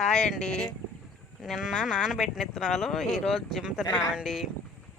Hi అండి. నిన్న నానబెట్టిన ఇత్తనాలు ఈరోజు జిమ్ముతున్నామండి.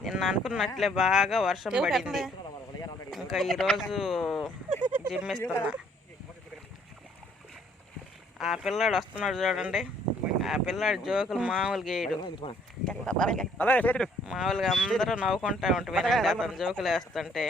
నిన్న అనుకున్నట్లే బాగా వర్షం పడింది. ఇంకా ఈరోజు జిమ్మిస్తున్నా. ఆ పిల్లాడు వస్తున్నాడు చూడండి. ఆ పిల్లాడు జోకులు మామూలుగా వేయడు. మామూలుగా అందరూ నవ్వుకుంటా ఉంటాం అతను జోకులు వేస్తుంటే.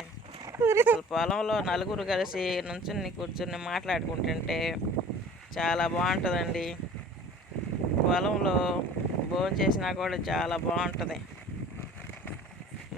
అసలు పొలంలో నలుగురు కలిసి నుంచుని కూర్చుని మాట్లాడుకుంటుంటే చాలా బాగుంటుందండి. పొలంలో భోజనం చేసినా కూడా చాలా బాగుంటుంది.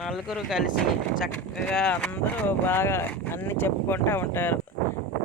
నలుగురు కలిసి చక్కగా అందరూ బాగా అన్నీ చెప్పుకుంటూ ఉంటారు.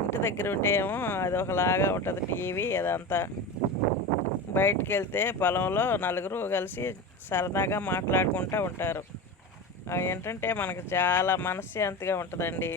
ఇంటి దగ్గర ఉంటే ఏమో అది ఒకలాగా ఉంటుంది టీవీ అదంతా. బయటికి వెళ్తే పొలంలో నలుగురు కలిసి సరదాగా మాట్లాడుకుంటూ ఉంటారు. అవి ఏంటంటే మనకు చాలా మనశ్శాంతిగా ఉంటుందండి.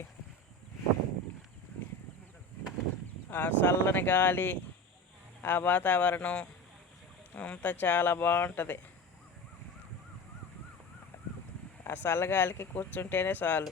ఆ చల్లని గాలి, ఆ వాతావరణం అంతా చాలా బాగుంటుంది. ఆ చల్లగాలికి కూర్చుంటేనే చాలు,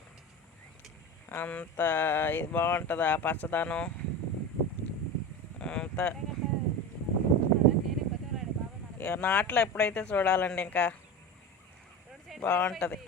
అంత ఇది బాగుంటుంది. ఆ పచ్చదనం అంతా నాట్లో ఎప్పుడైతే చూడాలండి, ఇంకా బాగుంటుంది.